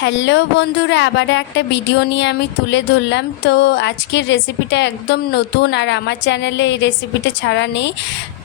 Hello বন্ধুরা, আবার একটা ভিডিও নিয়ে আমি তুলে ধরলাম। তো আজকের রেসিপিটা একদম নতুন, আর আমার চ্যানেলে এই রেসিপিটা ছাড়া নেই।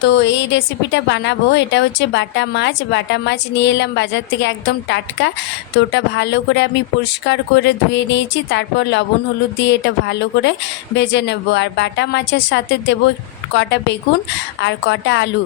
তো এই রেসিপিটা বানাবো। এটা হচ্ছে বাটা মাছ। বাটা মাছ নিয়ে এলাম বাজার থেকে, একদম টাটকা। তো ওটা ভালো করে আমি পরিষ্কার করে ধুয়ে নিয়েছি, তারপর লবণ হলুদ দিয়ে এটা ভালো করে ভেজে নেব। আর বাটা মাছের সাথে দেবো কটা বেগুন আর কটা আলু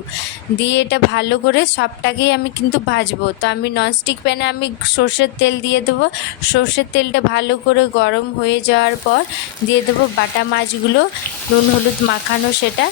দিয়ে এটা ভালো করে সবটাকেই আমি কিন্তু ভাজবো। তো আমি ননস্টিক প্যানে আমি সর্ষের তেল দিয়ে দেবো। সর্ষের তেলটা ভালো করে গরম হয়ে যাওয়ার পর দিয়ে দেবো বাটা মাছগুলো, নুন হলুদ মাখানো সেটা।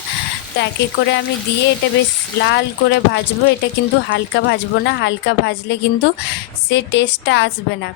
তো এক এক করে আমি দিয়ে এটা বেশ লাল করে ভাজবো। এটা কিন্তু হালকা ভাজবো না, হালকা ভাজলে কিন্তু সে টেস্টটা আসবে না।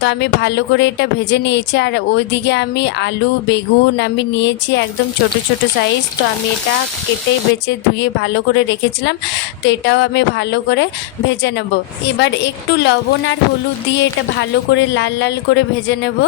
তো আমি ভালো করে এটা ভেজে নিয়েছি। আর ওইদিকে আমি আলু বেগুন আমি নিয়েছি একদম ছোট ছোট সাইজ। তো আমি এটা কেটে বেছে ধুয়ে ভালো করে রেখেছিলাম। তো এটাও আমি ভালো করে ভেজে নেব। এবার একটু লবণ আর হলুদ দিয়ে এটা ভালো করে লাল লাল করে ভেজে নেব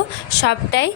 সবটাই।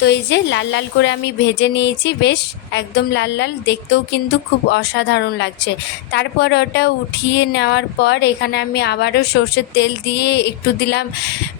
তো এই যে লাল লাল করে আমি ভেজে নিয়েছি, বেশ একদম লাল লাল, দেখতেও কিন্তু খুব অসাধারণ লাগছে। তারপর ওটা উঠিয়ে নেওয়ার পর এখানে আমি আবারও সর্ষের তেল দিয়ে একটু দিলাম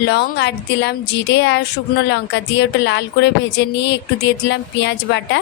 লং আর দিলাম জিরে আর শুকনো লঙ্কা দিয়ে ওটা লাল করে ভেজে নিয়ে একটু দিয়ে দিলাম পেঁয়াজ বাটা।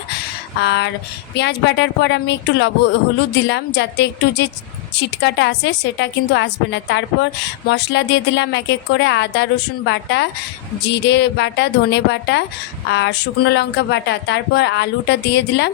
আর পেঁয়াজ বাটার পর আমি একটু হলুদ দিলাম, যাতে একটু যে ছিটকাটা আসে সেটা কিন্তু আসবে না। তারপর মশলা দিয়ে দিলাম এক এক করে আদা রসুন বাটা, জিরে বাটা, ধনে বাটা আর শুকনো লঙ্কা বাটা। তারপর আলুটা দিয়ে দিলাম।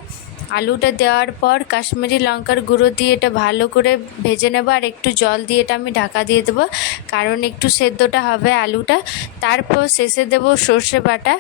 আলুটা দেওয়ার পর কাশ্মীরি লঙ্কার গুঁড়ো দিয়ে এটা ভালো করে ভেজে নেবো। আর একটু জল দিয়ে এটা আমি ঢাকা দিয়ে দেবো, কারণ একটু সেদ্ধটা হবে আলুটা। তারপর শেষে দেবো সর্ষে বাটা।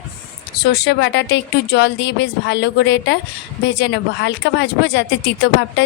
সর্ষে বাটাটা একটু জল দিয়ে বেশ ভালো করে এটা ভেজে নেব। হালকা ভাজবো যাতে তিতো ভাবটা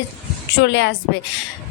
চলে আসবে।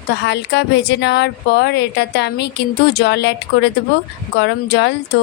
তো হালকা ভেজে নেওয়ার পর এটাতে আমি কিন্তু জল অ্যাড করে দেবো, গরম জল। তো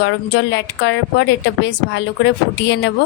গরম জল অ্যাড করার পর এটা বেশ ভালো করে ফুটিয়ে নেব।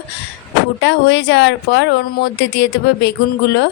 ফোটা হয়ে যাওয়ার পর ওর মধ্যে দিয়ে দেবো বেগুনগুলো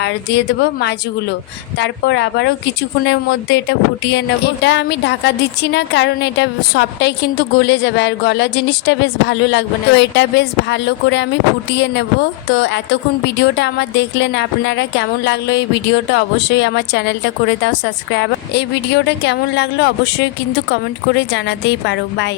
আর দিয়ে দেবো মাছগুলো। তারপর আবারও কিছুক্ষণের মধ্যে এটা ফুটিয়ে নেব। এটা আমি ঢাকা দিচ্ছি না, কারণ এটা সবটাই কিন্তু গলে যাবে আর গলা জিনিসটা বেশ ভালো লাগবে না। তো এটা বেশ ভালো করে আমি ফুটিয়ে নেব। তো এতক্ষণ ভিডিওটা আমার দেখলেন, আপনারা কেমন লাগলো এই ভিডিওটা অবশ্যই আমার চ্যানেলটা করে দাও সাবস্ক্রাইব। এই ভিডিওটা কেমন লাগলো অবশ্যই কিন্তু কমেন্ট করে জানাতেই পারো। বাই।